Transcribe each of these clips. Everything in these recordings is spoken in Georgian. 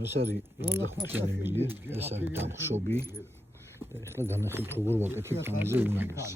ეს არის 5 მილი, ეს არის დამხშობი. ეხლა განახილ როგორ ვაკეთებ ამაზე უნაგირს.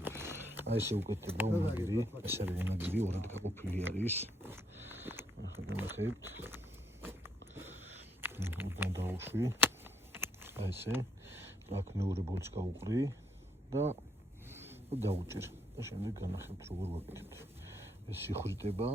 აი ესე უკეთდება უნაგირი, ეს არის უნაგირი, ორად გაყოფილი არის. ახლა განახილთ. უკან დავუშვი. აი ესე. აქ მეორე ბოლოს გავუყრი და დავუჭერ. და შემდეგ განახილთ როგორ ვაკეთებთ. ეს სიხვრიტება,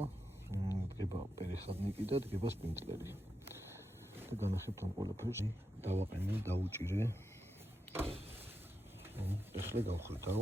დგება პერიხადნიკი და დგება სპინძლერი. და განახილთ ამ ყველაფერს. დავაყენე, დავუჭირე. ეხლა გავხვრითავ.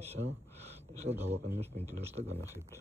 ისა, ეხლა დავაყენე სპინძლერს და განახილთ.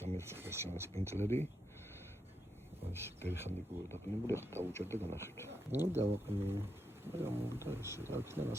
სამეცნიერო სპინძლერი. ეს პერიხადნიკი დაყენებული, ახლა დავუჭერ და განახილთ. დავაყენე. მაგრამ და ეს რა იქნება